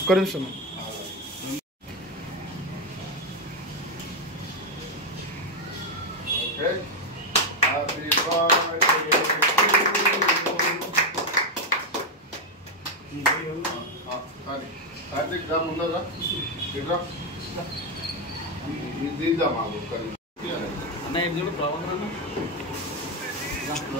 ఒక్క నిమిషం. కార్తీక్ రా ముందరా ఇట్రా దీద్దా మాకు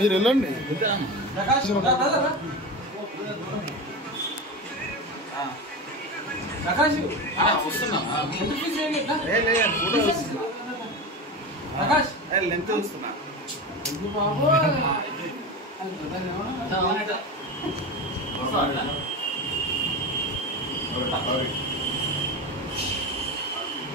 మీరు వెళ్ళండి. లెంత్ చూస్తున్నా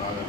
బాగా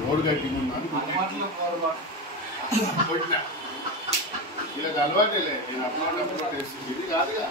రోడ్ కట్టింగ్ ఉన్నాను ఇలా అలవాటేలే. నేను అప్పుడు టేస్ట్ ఇది కాదుగా.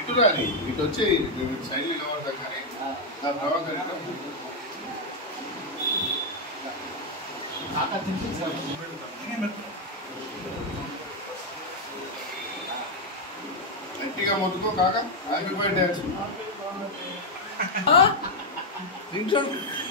ఇటు రాని ఇటు వచ్చి సైడ్ నిలబడతాం కానీ నా ప్రభాకర్ గట్టిగా మొత్తుకో కాక హ్యాపీ బర్త్డే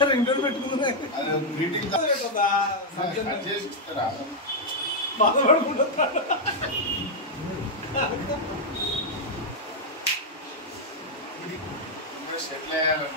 రింగ్ పెట్టుకుందా గ్రీటింగ్ చేస్తారా సెటిల్ అయ్యాలను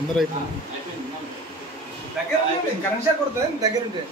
అందరూ అయిపోయింది. దగ్గర కరెంట్ షాక్ కొడుతుంది దగ్గర ఉంటే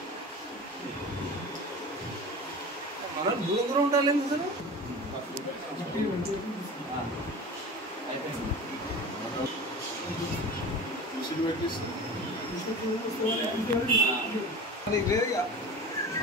మనం దూరం దూరం ఉండాలి సార్.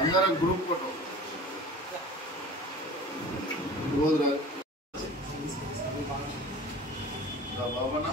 అందరం గ్రూప్ ఫోటో రోజు బాబనా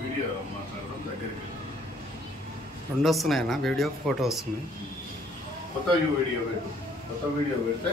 వీడియో మాట్లాడడం దగ్గరికి రెండు వస్తున్నాయన్నా, వీడియో ఫోటో వస్తుంది. కొత్త వీడియో పెట్టు. కొత్త వీడియో పెడితే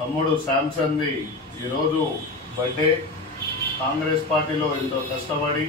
తమ్ముడు శాంసన్ది ఈరోజు బర్త్డే. కాంగ్రెస్ పార్టీలో ఎంతో కష్టపడి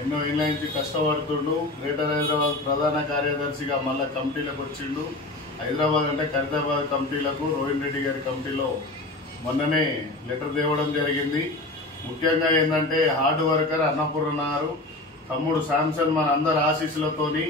ఎన్నో ఏళ్ళ నుంచి కష్టపడుతుండు. గ్రేటర్ హైదరాబాద్ ప్రధాన కార్యదర్శిగా మళ్ళీ కమిటీలకు వచ్చిండు. హైదరాబాద్ అంటే ఖైరతాబాద్ కమిటీలకు రోహిన్ రెడ్డి గారి కమిటీలో మొన్ననే లెటర్ తేవడం జరిగింది. ముఖ్యంగా ఏంటంటే హార్డ్ వర్కర్ అన్నపూర్ణారు తమ్ముడు శాంసన్ మన అందరి ఆశీస్సులతోని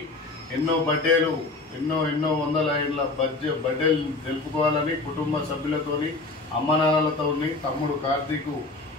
ఎన్నో బర్త్డేలు ఎన్నో వందల ఏళ్ళ బర్త్డేలు జరుపుకోవాలని కుటుంబ సభ్యులతోని అమ్మనాన్నలతోని తమ్ముడు కార్తీక్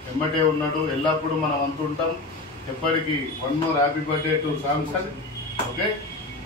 వెంబటే ఉన్నాడు. ఎల్లప్పుడూ మనం అంటుంటాం. ఎప్పటికీ 1 more happy birthday to Samson. Okay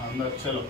అందరు చలో.